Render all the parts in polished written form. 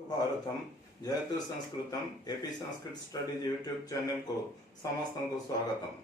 भारतम जयतु संस्कृतम AP Sanskrit studies YouTube channel को समस्त को स्वागतम।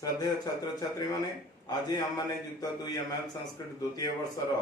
श्रद्धेय छात्र छात्री माने आज आम मैंने युक्त 2 एमएल संस्कृत द्वितीय वर्षर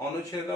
अनुच्छेद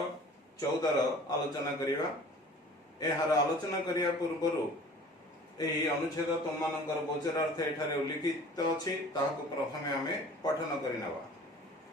14 आलोचना करिवा। एहार आलोचना करिया पूर्व यही अनुच्छेद तुम मानकर गोचरार्थ एठारे उल्लिखित अछि ताहाको प्रथमे आमे पठन करिनवा।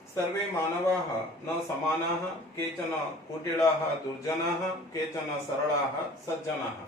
सर्वे मानवाः न समानाः, केचन कुटिलाः दुर्जनाः, केचन सरलाः सज्जनाः।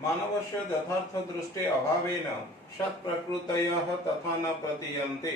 मानवस्य यथार्थ दृष्टे अभावेन सत्प्रकृतयः तथा न प्रतीयन्ते।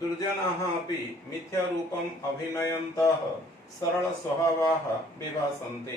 दुर्जनाः अपि मिथ्यारूपम् अभिनयन्तः सरल स्वभावाः विभासन्ते।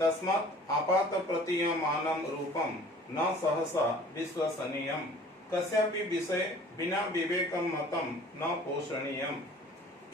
तस्मात् आपात प्रतीयमानं रूपं न सहसा विश्वसनीयम्। कस्यापि विषये बिना विवेकं मतं न पोषणीयम्।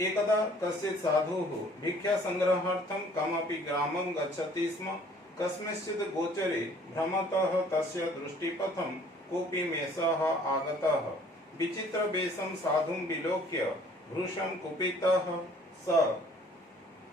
एकदा कश्चित् साधुः भिक्षा संग्रहार्थं कमपि ग्रामं गच्छति स्म। कस्मिंश्चित् गोचरे भ्रमतः तस्य दृष्टिपथं कोऽपि मेषः आगतः। विचित्रवेषं साधुं विलोक्य भृशं कुपितः स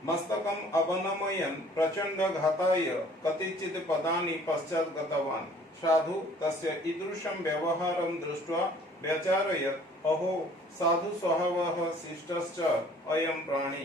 मस्तकम् अवनमयन् प्रचण्डघाताय कतिचित् पदानि पश्चात् गतवान्। साधु तस्य ईदृशं व्यवहारं दृष्ट्वा व्यचारयत्, अहो साधु स्वभावः शिष्टश्च अयं प्राणी।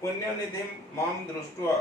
पुण्यनिधिं मां दृष्ट्वा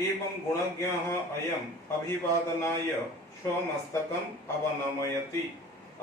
एवं गुणज्ञः अयम् अभिवादनाय स्वमस्तकम् अवनमयति।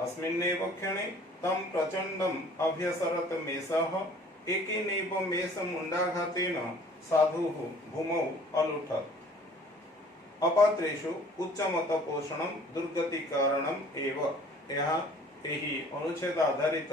अस्मिन्नेव क्षणे तं प्रचण्डम् अभ्यसरत् मेषः। एकेनैव मेषमुण्डाघातेन साधुः भूमौ अलुठत्। अपात्रेषु उच्चमतपोषणं दुर्गतिकारणम् एव। यही अनुच्छेद आधारित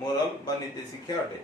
मोरल बा नीति शिक्षा अटे।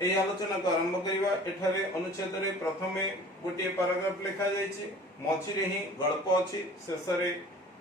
एही आलोचना को आरंभ करिवा। एठारे अनुच्छेद रे प्रथमे गोटे पैराग्राफ लिखा जायछि, मझिरे ही गल्प अछि, शेषरे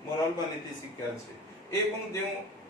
मोरल बा नीति शिक्षा अछि। एवं जे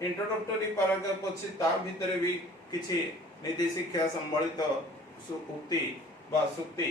इंट्रोडक्टरी पैराग्राफ अछि ता भितरे भी किछि नीति शिक्षा संबलित उक्ति बा सुक्ति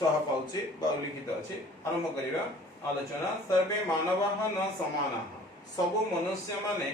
सह पाउछि बा लिखित अछि। आरंभ करिवा आलोचना। सर्वे मानवाः न समानाः। सबु मनुष्य माने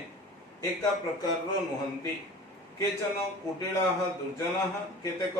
एका प्रकार नुहंती। केचन कुटिलाः दुर्जनाः, केतेक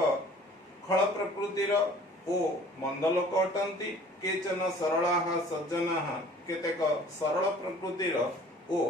खल प्रकृतिर ओ मंद लोक अटंती। केचन सरलाः सज्जनाः, केतेक सरल प्रकृतिर ओ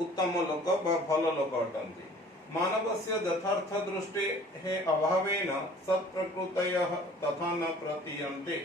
उत्तम लोक बा भल लोक अटंती। मानवस्य यथार्थ दृष्टे हे अभावेन सत्प्रकृतयः तथा न प्रतीयन्ते।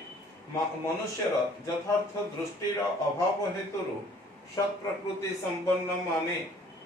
मनुष्यर यथार्थ दृष्टिर अभाव हेतुरु सत्प्रकृति संपन्न माने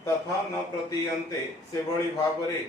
तथा न प्रतीयन्ते से भली भावरे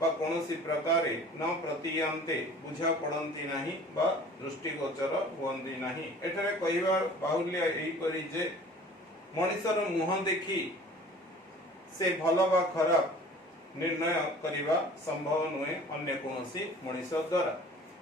बा कोनोसी प्रकारे न प्रतीयन्ते बुझा पड़ंती नहीं बा दृष्टिगोचर हुअंती नहीं। एठारे कहिबा बाहुल्य एही परि जे मनुष्यर मुह देखि से भल बा खराब निर्णय करिबा संभव नुहे अन्य कोनोसी मनुष्य द्वारा।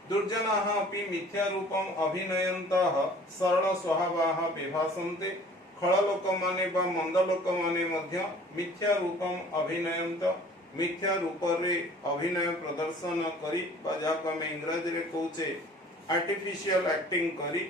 दुर्जनाः अपि मिथ्या रूपम् अभिनयन्तः सरल स्वभावाः विभासन्ते। खल लोक माने बा मंद लोक माने मध्य मिथ्या रूपम अभिनयंत, मिथ्या रूप रे अभिनय प्रदर्शन करी बा जाको हम इंग्रजी रे कहूचे आर्टिफिशियल एक्टिंग करी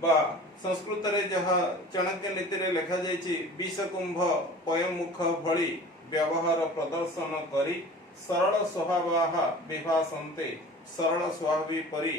बा संस्कृत रे जहा चाणक्य नीति रे लिखा जायछि विषकुंभ पयमुख भली व्यवहार प्रदर्शन करी सरल स्वभावाः विभासन्ते। सरल स्वभावी परी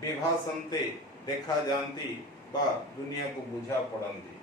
विभासन्ते देखा जानती बा दुनिया को बुझा पड़ंती।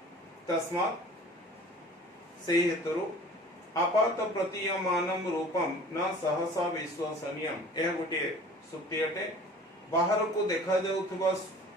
तस्मात् से हेतु आपात प्रतीयमानं रूपम न सहसा विश्वसनीयम। यह गोटे सुक्ति अटे। बाहर को देखा जाउथबा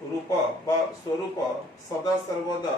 रूप बा स्वरूप सदा सर्वदा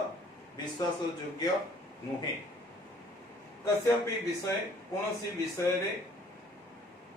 विश्वास योग्य नुहे। कस्यापि विषय कोनोसी विषय रे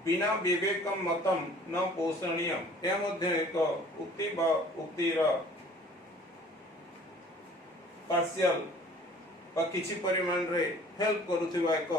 बिना विवेकम मतम न पोषणीयम। यह मध्य एक उक्ति बा उक्तिर पार्शियल बा किछि परिमाण रे हेल्प करूथिबा एक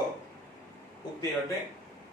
उक्ति अटे।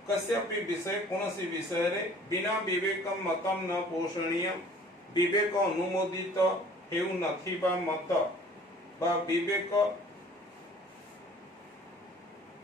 कस्यापि विषय कोनोसी विषय रे बिना विवेकम मतम न पोषणीयम। विवेक अनुमोदित हेउ नथिबा मत बा विवेक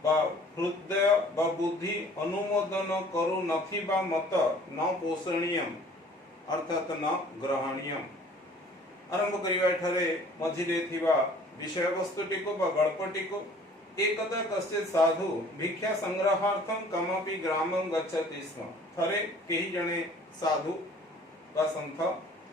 बा हृदय बा बुद्धि अनुमोदन करू नथिबा मत न पोषणीयम अर्थात न ग्रहणीयम। आरंभ करिवा। एठारे मझिरे थिबा विषय वस्तुटी को बा गल्पटी को। एकदा कश्चित् साधु भिक्षा संग्रहार्थं कमपि ग्रामं गच्छति स्म। थरे केही जणे साधु वा सन्थ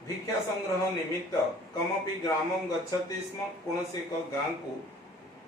भिक्षा संग्रह निमित्त कमपि ग्रामं गच्छति स्म कौनसी एक गां को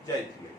जाइथिले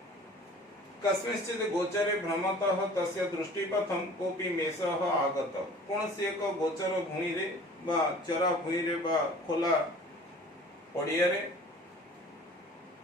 कस्मिंश्चित् गोचरे भ्रमतः तस्य दृष्टिपथं कोऽपि मेषः आगत कौनसी एक गोचर भूमि रे बा चरा भूमि रे बा खोला पड़िया रे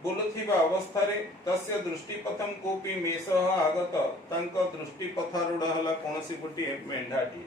बुलुथिबा अवस्थारे तस्य दृष्टिपथं कोऽपि मेषः आगत तांक दृष्टिपथारूढ़ हला कौनसी गोटिए मेंढाटिए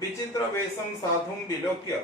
विचित्र वेशम साधुम विलोक्य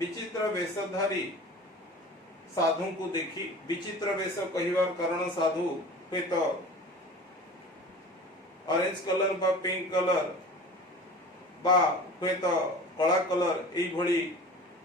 विचित्र वेशधारी साधु को देखी विचित्र वेश कहिबार कारण साधु हुए तो ऑरेंज कलर बा पिंक कलर बा हुए तो कला कलर एई भली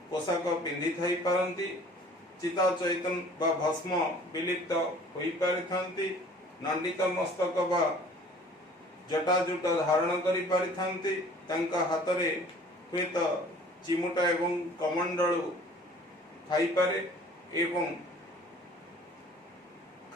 पोशाक पिंधि थाई पारंती चिता चैतन बा भस्म विलिप्त होई पारिथांती नंदित मस्तक बा जटाजुट धारण करि पारिथांती तांका हातरे हुए तो चिमुटा एवं कमंडलू थाई पारे एवं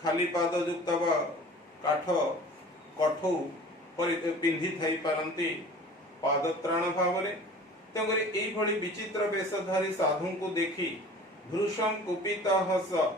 खाली पाद युक्त बा काठ कठौ पिंधि थाई पारंती पादत्राण भावरे तेणुकरी एई भली विचित्र वेशधारी साधु को देखी भृशं कुपितः स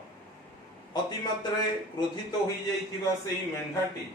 अतिमात्रे क्रोधित होई जाइथिबा सेई मेंढाटी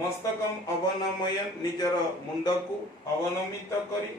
मस्तकम अवनमयन निजर मुंडकु अवनमित करी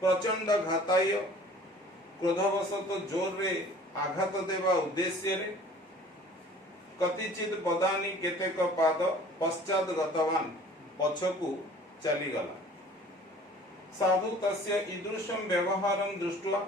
प्रचंड घाताय क्रोधवशत जोर रे आघात देवा उद्देश्य रे कतिचित पदानी केतेक पाद पश्चात गतवान पछकु चली गला साधु तस्य ईदृशं व्यवहारं दृष्ट्वा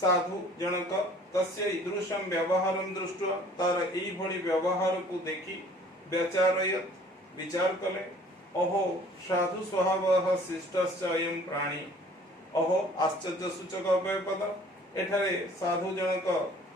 साधु जनक तस्य ईदृशं व्यवहारं दृष्ट्वा तार एई भली व्यवहार को देखी व्यचारयत विचार कले अहो साधु स्वभावः शिष्टश्च अयं प्राणी अहो आश्चर्य सूचक अव्ययपद एठारे साधु जनक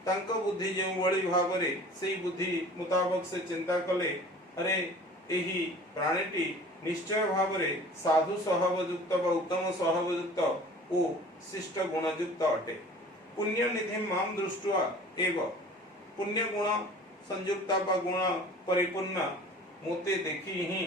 तांक बुद्धि जो भली भावरे सेई बुद्धि मुताबक से चिंता कले अरे एही प्राणीटी निश्चय भावरे साधु स्वभावयुक्त व उत्तम स्वभावयुक्त ओ शिष्ट गुणयुक्त अटे पुण्य निधि माम दृष्ट्वा एव पुण्य गुण संयुक्ता व गुण परिपूर्ण मोते देखी ही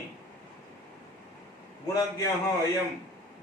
गुणज्ञः अयम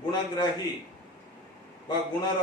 गुणग्राही व गुणर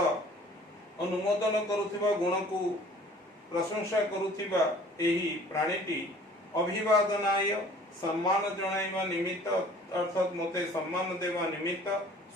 अनुमोदन करुथिबा गुण को प्रशंसा करुथिबा एही प्राणीटी अभिवादनाय सम्मान जणाइबा निमित्त अर्थात मोते सम्मान देवा निमित्त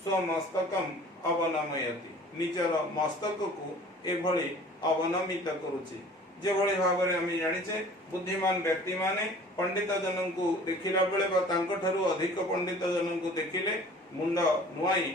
स्वमस्तकम अवनमयति निजर मस्तक को एभली अवनमित करुछि जेभली भावरे आमे जानिछे बुद्धिमान व्यक्ति माने पंडित जनन को देखिला बेले बा तांको ठारू अधिक पंडित जनन को देखिले मुंड नुआई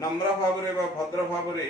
नम्र भावरे बा भद्र भावरे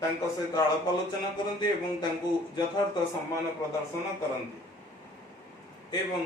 तांको सहित आलाप आलोचना करंती एवं तांको यथार्थ सम्मान प्रदर्शन करंती एवं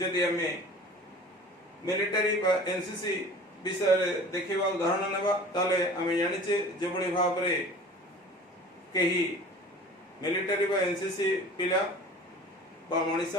जदि आमे मिलिटरी बा एनसीसी विषय रे देखिबा उदाहरण नेबा ताले आमे जानिछे जेभली भावरे केही मिलिटरी बा एनसीसी पिला बा मनीष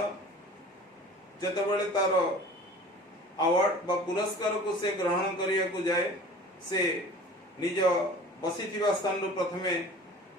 जतबेले तार अवार्ड बा पुरस्कार को से ग्रहण करिया को जाए से निज बसीथिबा स्थान रो प्रथमे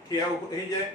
ठिया होई जाए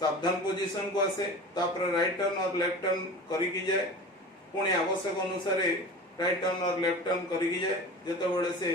सावधान पोजीशन को आसे तापर राइट टर्न और लेफ्ट टर्न करी की जाए पुणी आवश्यक अनुसार राइट टर्न और लेफ्ट टर्न करी की जाए जतबेले से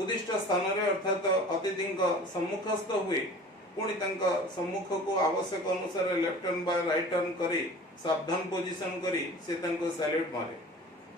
उदिष्ट स्थान रे अर्थात अतिथि सम्मुखस्थ हुए पुणी तांका सम्मुख को आवश्यक अनुसार लेफ्ट टर्न बा राइट टर्न करी सावधान पोजीशन करी से तांको सैल्यूट मारे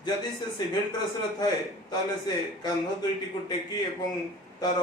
जदि से सिविल ड्रेस रे थाए ताले से कांध दुईटी को टेकी एवं तार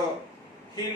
हिल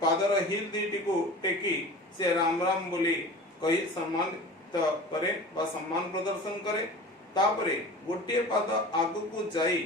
पादर हिल दुईटी को टेकी से राम राम बोली कही सम्मान करे बा सम्मान प्रदर्शन करे तापरे गोटे पाद आगु को जाई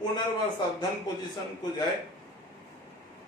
पुनर्बार सावधान पोजीशन को जाए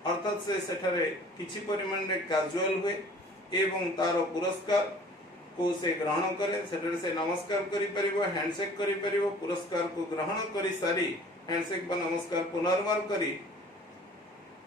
अर्थात से सेठारे किछि परिमाण रे कैजुअल हुए एवं तार पुरस्कार को से ग्रहण करे सेठारे से नमस्कार करि परिबो हैंडशेक करि परिबो पुरस्कार को ग्रहण करि सारी हैंडशेक बा नमस्कार पुनर्बार करी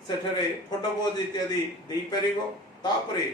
सेठारे फोटो पोज इत्यादि देई परिबो तापरे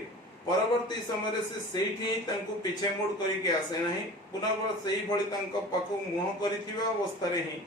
परवर्ती समय से सेठी तांको पीछे मुड़ करी के आसे नहीं पुनर्बार सेही भली तांको पाखो मुह करिथिबा अवस्था रे ही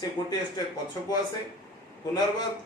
से गोटे स्टेप पछ को आसे पुनर्बार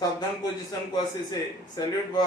सावधान पोजीशन को आसी से सैल्यूट बा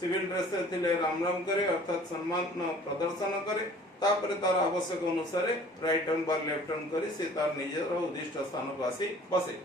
सिविल ड्रेस थिले राम राम करे अर्थात सम्मान प्रदर्शन करे तापर तार आवश्यक अनुसार राइट टर्न बा लेफ्ट टर्न करी से तार निजर उद्दिष्ट स्थान को आसी बसे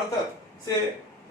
अर्थात से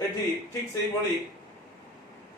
एठी ठीक सेही भली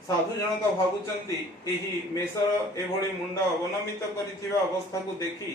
साधु जनक भावुचंती एही मेषर एभली मुंड अवनमित करिथिबा अवस्था को देखी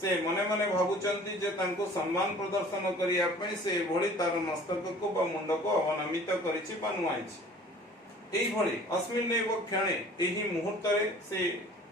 से मने मने भावुचंती जे तांको सम्मान प्रदर्शन करिया पई से एभली तार मस्तक को बा मुंड को अवनमित करिछि बा नुआइछि। एही भली अस्मिन् एव क्षणे एही मुहूर्त रे से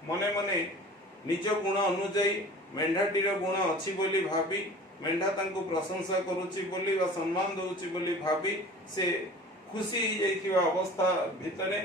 मने मने निज गुण अनुଯାयी मेंढाटीर गुण अछि बोली भाबी मेंढा तांको प्रशंसा करूछि बोली बा सम्मान दउछि बोली भाबी से खुशी हो जाइथिबा अवस्था भितरे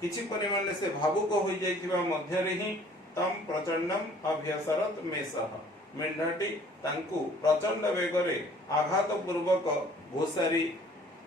किछि परिमाण से भावुक हो जाइथिबा मध्य रे ही तम प्रचंडम अभ्यासरत मेषः मेंढाटी तांको प्रचंड वेगरे आघात पूर्वक घोषारी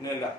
नेला।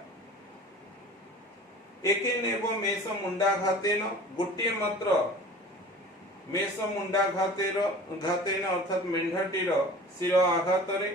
एकेनेव मेष मुंडाघातेन गोटे मात्र मेष मुंडाघातेन अर्थात मेंढाटीर शिर आघातरे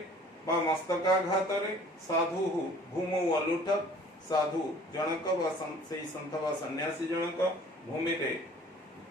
बा मस्तकाघातरे साधु भूमौ अलुठत साधु जनक बा सेई संत बा सन्यासी जनक भूमि रे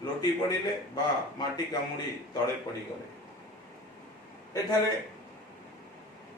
लोटी पड़िले बा माटी कामुड़ी तळे पड़ी गले। एठारे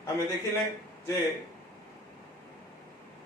आमे देखिले जे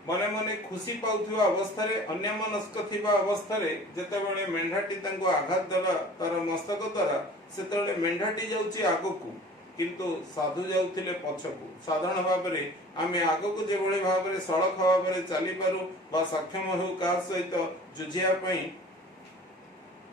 मने मने खुशी पाउथिबा अवस्था रे अन्य मनस्क थिबा अवस्था रे जेतेबेले मेंढाटी तांको आघात देला तार मस्तक द्वारा सेतेबेले मेंढाटी जाउची आगोकू किंतु साधु जाउथिले पछकू। साधारण भाबरे आमे आगोकू जे भଳି भाबरे सड़क भाबरे चली पारू बा सक्षम हो कार सहित जुझिया पई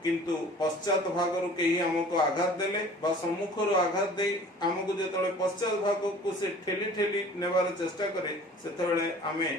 किंतु पश्चात भागरु केही हमको आघात देले बा सम्मुखरु आघात दे हमको जेतले पश्चात भागकू से ठेली ठेली नेबार चेष्टा करे सेतेबेले आमे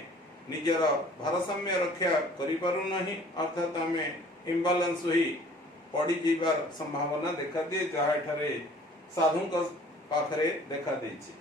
निजर भारसाम्य रक्षा करि पारू नाही अर्थात आमे इम्बैलेंस होई पड़ी जीवार संभावना देखा दिए जहा एठारे साधु पाखरे देखा देछि।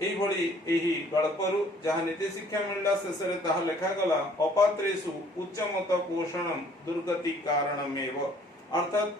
एही भली एही गल्परु जहा नीति शिक्षा मिलला शेषरे ताहा लेखा गला अपात्रेषु उच्चमत पोषणम दुर्गति कारणमेव अर्थात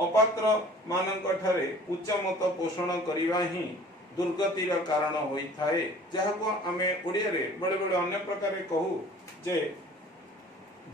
अपात्र मानक ठारे उच्चमत पोषण करिवा ही दुर्गतिर कारण होई थाए जहा को आमे ओडिया रे बड़े बड़े अन्य प्रकार कहू जे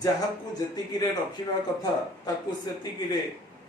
जहा को जतिकी रे रखिबा कथा ताकू सेतिकी रे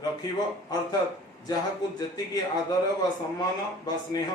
रखिबो अर्थात जहा को जतिकी आदर बा सम्मान बा स्नेह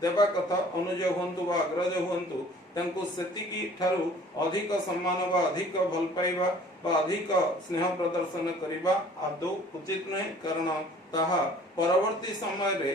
देवा कथा अनुज हुंतु बा अग्रज हुंतु तांको सेतिकी ठारू अधिक सम्मान बा अधिक भल पाइबा बा अधिक स्नेह प्रदर्शन करिबा आदौ उचित नहीं कारण ताहा परवर्ती समय रे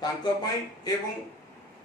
तांका पई एवं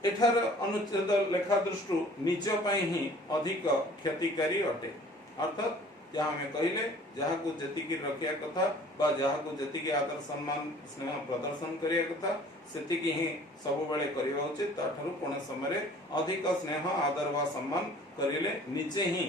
एठार अनुच्छेद लेखा दृष्टि निज पई ही अधिक क्षतिकारी अटे अर्थात जहाँ हमें कहले जहाँ को जतिकी रखिया कथा बा जहाँ को जतिकी आदर सम्मान स्नेह प्रदर्शन करिया कथा सेतिकी ही सब बेले करिवा उचित ताठारु कोन समय रे अधिक स्नेह आदर वा सम्मान करिले निजे ही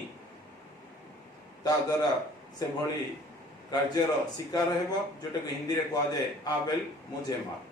ता द्वारा से भली कार्यर शिकार हेबो जोटा को हिंदी रे कहा जाय आबेल मुझे मार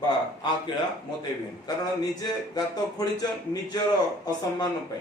बा आकेला मोते बिन कारण निजे गात खोलिच निजर असम्मान पे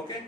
ओके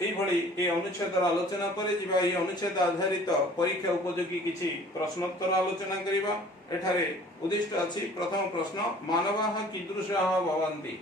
एई भली ए अनुच्छेदर आलोचना करे जिबा ए अनुच्छेद आधारित परीक्षा उपयोगी किछि प्रश्नोत्तर आलोचना करिबा एठारे उद्दिष्ट अछि प्रथम प्रश्न मानवाः कीदृशाः भवन्ति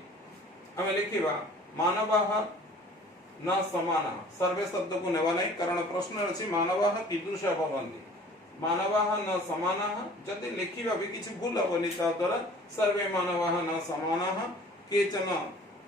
आमे लिखिबा मानवाः न समानः सर्वे शब्द को नेवा नै कारण प्रश्न अछि मानवाः कीदृशाः भवन्ति मानवाः न समानः जति लिखिबा भी किछि भूल हबनि ता द्वारा सर्वे मानवाः न समानः केचन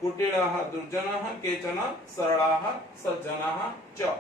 कुटिलाः दुर्जनाः केचन सरलाः सज्जनाः च।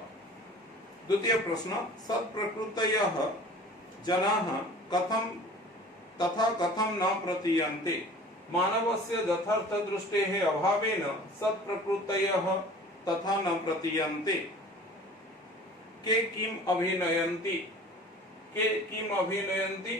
द्वितीय प्रश्न सत्प्रकृतयः जनाः कथं तथा कथं न प्रतीयन्ते मानवस्य यथार्थ दृष्टेः अभावेन सत्प्रकृतयः तथा न प्रतीयन्ते के किम अभिनयन्ति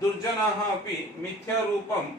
दुर्जनाः अपि मिथ्या रूपम्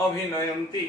अभिनयन्ति।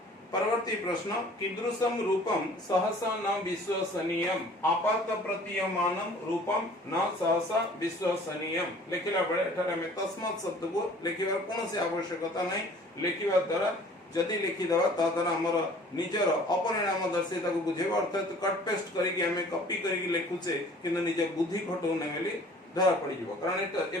परवर्ती प्रश्न कीदृशं रूपं सहसा न विश्वसनीयम् आपात प्रतीयमानं रूपं न सहसा विश्वसनीयम् लिखिला बेले एठारे में तस्मात् शब्द को लिखिबार कोनोसी आवश्यकता नहीं लिखिबा द्वारा जदि लिखि दवा ता द्वारा हमर निजर अपरिणाम दर्शिता को बुझेबा अर्थात कट पेस्ट करिकि हमें कॉपी करिकि लिखुचे किंतु निज बुद्धि खटौ नै बेली धरा पड़ी जीवो कारण ए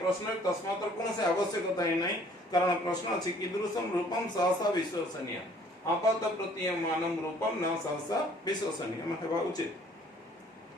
प्रश्न तस्मात् कोनोसी आवश्यकता ही नहीं कारण प्रश्न अछि कीदृशं रूपं सहसा विश्वसनीयम् आपात प्रतीयमानं रूपं न सहसा विश्वसनीयम् हेबा उचित।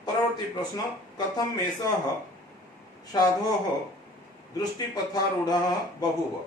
परवर्ती प्रश्न कथं मेषः साधोः दृष्टिपथारूढः बभूव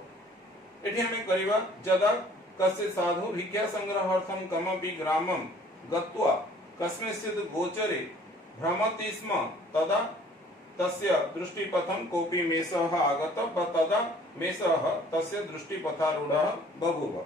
एठी हमें करिबा जदा कस्य साधु भिक्षा संग्रहार्थं कमपि ग्रामं गत्वा कस्मिंश्चित् गोचरे भ्रमति स्म तदा तस्य दृष्टिपथं कोऽपि मेषः आगतः तदा मेषः तस्य दृष्टिपथारूढः बभूव।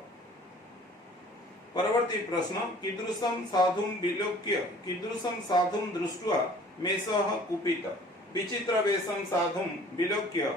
परवर्ती प्रश्न, कीदृशं साधुं विलोक्य कीदृशं साधुं दृष्ट्वा मेषः कुपितः। विचित्रवेषं साधुं विलोक्य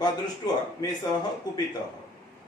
वा दृष्ट्वा मेषः कुपितः।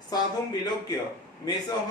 साधुं विलोक्य मेषः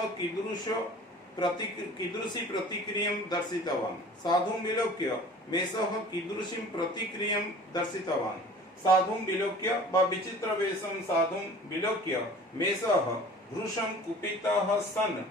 कीदृशी प्रतिक्रियां दर्शितवान्। साधुं विलोक्य मेषः कीदृशीं प्रतिक्रियां दर्शितवान्। साधुं विलोक्य वा विचित्रवेषं साधुं विलोक्य मेषः भृशं कुपितः सन्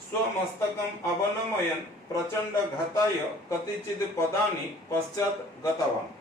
स्वमस्तकम् अवनमयन् प्रचंड घाताय कतिचित् पदानि पश्चात् गतवान्।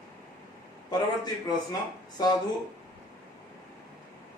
परवर्ती प्रश्न, साधु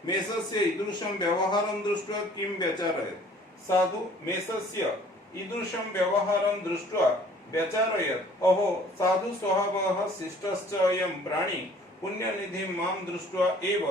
मेषस्य ईदृशं व्यवहारं दृष्ट्वा किं व्यचारयत्। साधु मेषस्य ईदृशं व्यवहारं दृष्ट्वा व्यचारयत्, अहो साधु स्वभावः शिष्टश्च अयं प्राणी पुण्यनिधिं मां दृष्ट्वा एव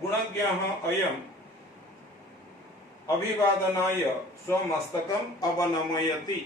गुणज्ञः अयम् अभिवादनाय स्वमस्तकम् अवनमयति।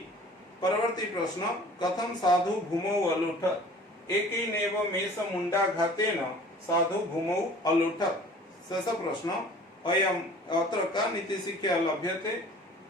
परवर्ती प्रश्न, कथं साधु भूमौ अलुठत्। एकेनैव मेषमुण्डाघातेन साधु भूमौ अलुठत्। शेष प्रश्न, अयम् अत्र का नीतिशिक्षा लभ्यते।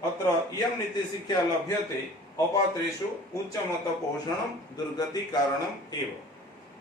अत्र इयं नीतिशिक्षा लभ्यते अपात्रेषु उच्चमतपोषणं दुर्गति कारणम् एव।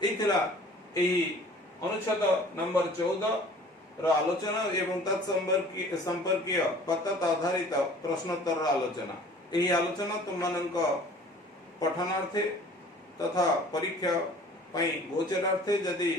एथिला एही अनुच्छेद नंबर 14 आलोचना एवं तत्संपर्कीय पद्धत आधारित प्रश्नोत्तर आलोचना। यही आलोचना तुमମାନଙ୍କ पठनार्थे तथा परीक्षा पई गोचरार्थे जदि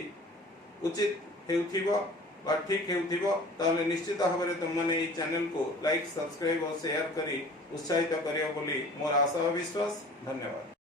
उचित हेउथिबो बा ठीक हेउथिबो ताले निश्चित भाबरे तुमने এই चैनल को लाइक सब्सक्राइब और शेयर करी उत्साहित करियो बोली मोर आशा और विश्वास। धन्यवाद।